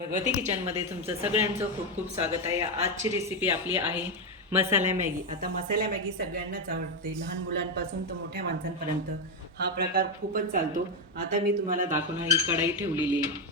भगवती किचनमध्ये तुमचं सगळ्यांचं खूप खूप स्वागत आहे. आजची रेसिपी आपली आहे मसाला मॅगी. आता मसाला मॅगी सगळ्यांनाच आवडते, लहान मुलांपासून तर मोठ्या माणसांपर्यंत हा प्रकार खूपच चालतो. आता मी तुम्हाला दाखवणार, ही कढई ठेवलेली आहे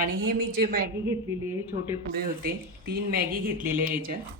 आणि हे मी जे मॅगी घेतलेली आहे, छोटे पुडे होते, 3 मॅगी घेतलेले आहे. याच्यात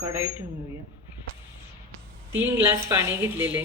कढई ठेवून घेऊया. 3 ग्लास पाणी घेतलेले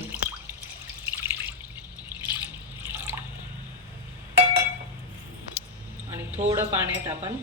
आणि थोडं पाण्यात आपण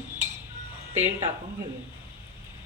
तेल टाकून घेऊया.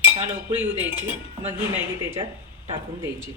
छान उकळी येऊ द्यायची, मग ही मॅगी त्याच्यात टाकून द्यायची.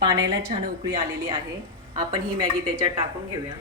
पाण्याला छान उकळी आलेली आहे. आपण ही मॅगी त्याच्यात टाकून घेऊया.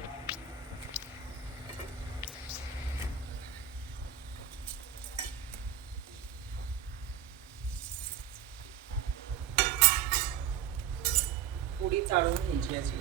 पुडी चाळून घ्यायची अशी.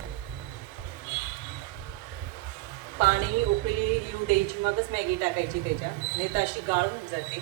पाणी उकळी येऊ द्यायची, मगच मॅगी टाकायची त्याच्यात, नाही तर अशी गाळून जाते.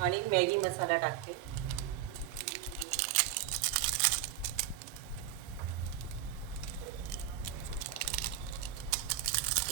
आणि मॅगी मसाला टाकते.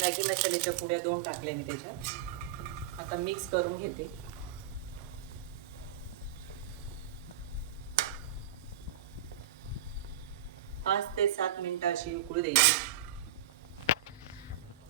मॅगी मसाल्याच्या पुड्या 2 टाकल्या मी त्याच्यात. आता मिक्स करून घेते. पाच ते 7 मिनिटं अशी उकळू द्यायची.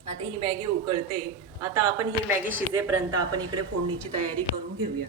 आता ही मॅगी उकळते. आता आपण ही मॅगी शिजेपर्यंत आपण इकडे फोडणीची तयारी करून घेऊया.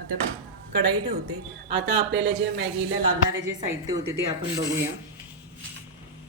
आता कढाई ठेवते. आता आपल्याला जे मॅगीला लागणारे जे साहित्य होते ते आपण बघूया.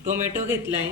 टोमॅटो घेतलाय,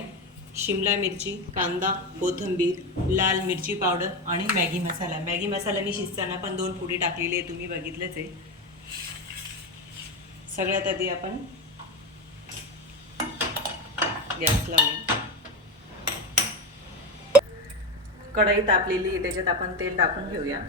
शिमला मिरची, कांदा, कोथिंबीर, लाल मिरची पावडर आणि मॅगी मसाला. मॅगी मसाला मी शिजताना पण 2 फोडी टाकलेली आहे, तुम्ही बघितलंच आहे. सगळ्यात आधी आपण गॅस लावूया. कढई तापलेली आहे, त्याच्यात आपण तेल टाकून घेऊया.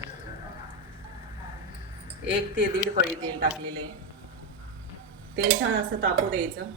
1 ते 1.5 पळी तेल टाकलेलं आहे. तेल छान असं तापू द्यायचं.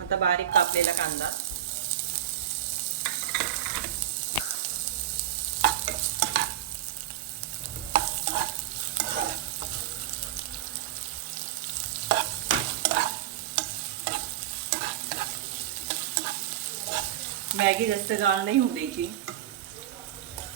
आता बारीक कापलेला कांदा, मॅगी जास्त गाळ नाही होऊ द्यायची.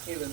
हे बघ,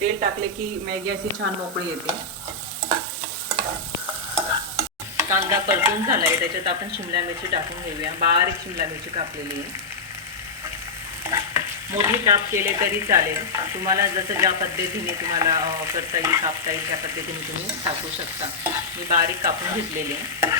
तेल टाकले की मॅगी अशी छान मोकळी येते. कांदा परतून झालाय, त्याच्यात आपण शिमला मिरची टाकून घेऊया. बारीक शिमला मिरची कापलेली आहे. मोठी काप केले तरी चालेल, तुम्हाला जसं ज्या पद्धतीने तुम्हाला करता येईल, कापता येईल त्या पद्धतीने तुम्ही टाकू शकता. मी बारीक कापून घेतलेली आहे.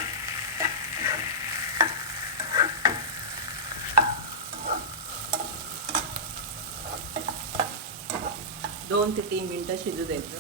2 ते 3 मिनिटं शिजू द्यायचं.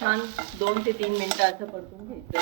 छान 2 ते 3 मिनिटं असं परतून घ्यायचं.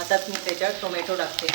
आता मी त्याच्यात टोमॅटो टाकते.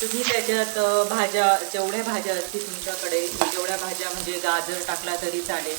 तुम्ही त्याच्यात भाज्या, जेवढ्या भाज्या असतील तुमच्याकडे तेवढ्या भाज्या, म्हणजे गाजर टाकला तरी चालेल.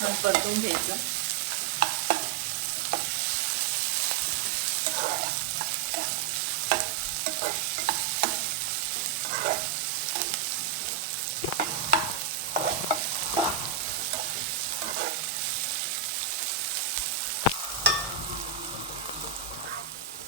छान परतून घ्यायचं.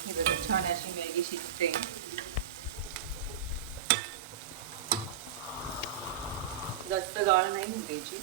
हे बघा, छान अशी मॅगी शिजते. जास्त गाळ नाही होऊ द्यायची.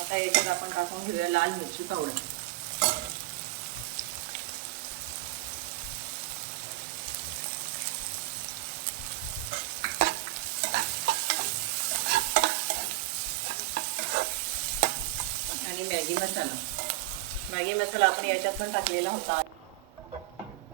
आता याच्यात आपण टाकून घेऊया लाल मिरची पावडर. आणि मॅगी मसाला. मॅगी मसाला आपण याच्यात पण टाकलेला होता.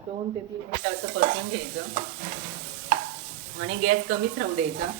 2 ते 3 मिनिटं असं परतून घ्यायचं आणि गॅस कमीच राहू द्यायचा.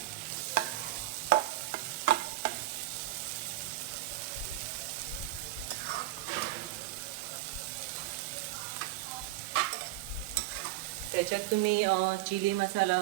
त्याच्यात तुम्ही चिली मसाला,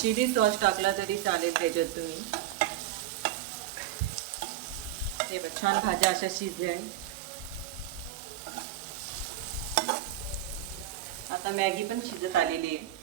चिली सॉस टाकला तरी चालेल त्याच्यात तुम्ही. हे बघ छान भाज्या अशा शिजल्या. आता मॅगी पण शिजत आलेली आहे.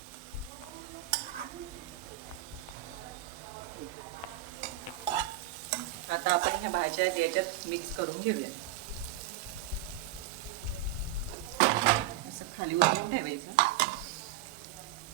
आता आपण ह्या भाज्या याच्यात मिक्स करून घेऊया. असं खाली उतरून ठेवायचं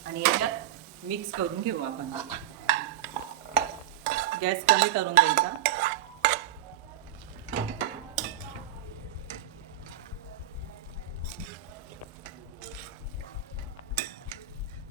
आणि याच्यात मिक्स करून घेऊ आपण. गॅस कमी करून द्यायचा.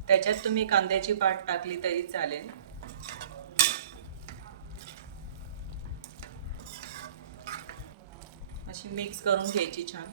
त्याच्यात तुम्ही कांद्याची पात टाकली तरी चालेल. अशी मिक्स करून घ्यायची छान.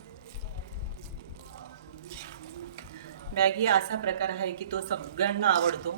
मॅगी असा प्रकार आहे की तो सगळ्यांना आवडतो.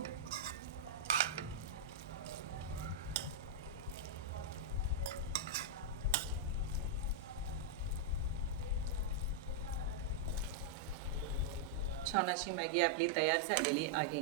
छान अशी मॅगी आपली तयार झालेली आहे.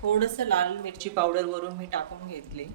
थोडंसं लाल मिरची पावडर वरून मी टाकून घेतली.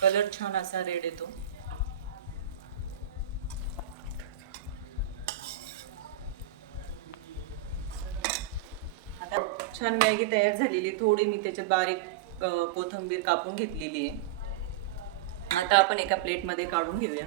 कलर छान असा रेड येतो. आता छान मॅगी तयार झालेली. थोडी मी त्याच्यात बारीक कोथिंबीर कापून घेतलेली आहे. आता आपण एका प्लेटमध्ये काढून घेऊया.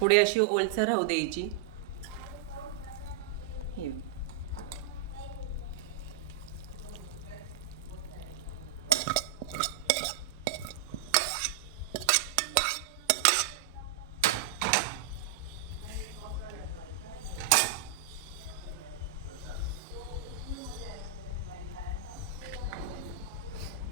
थोडी अशी ओलसर राहू द्यायची.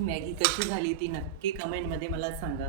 मॅगी कशी झाली ती नक्की कमेंटमध्ये मला सांगा.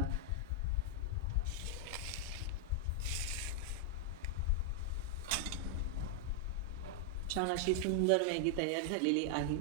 छान अशी सुंदर मॅगी तयार झालेली आहे.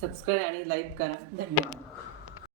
सबस्क्राईब आणि लाईक करा. धन्यवाद.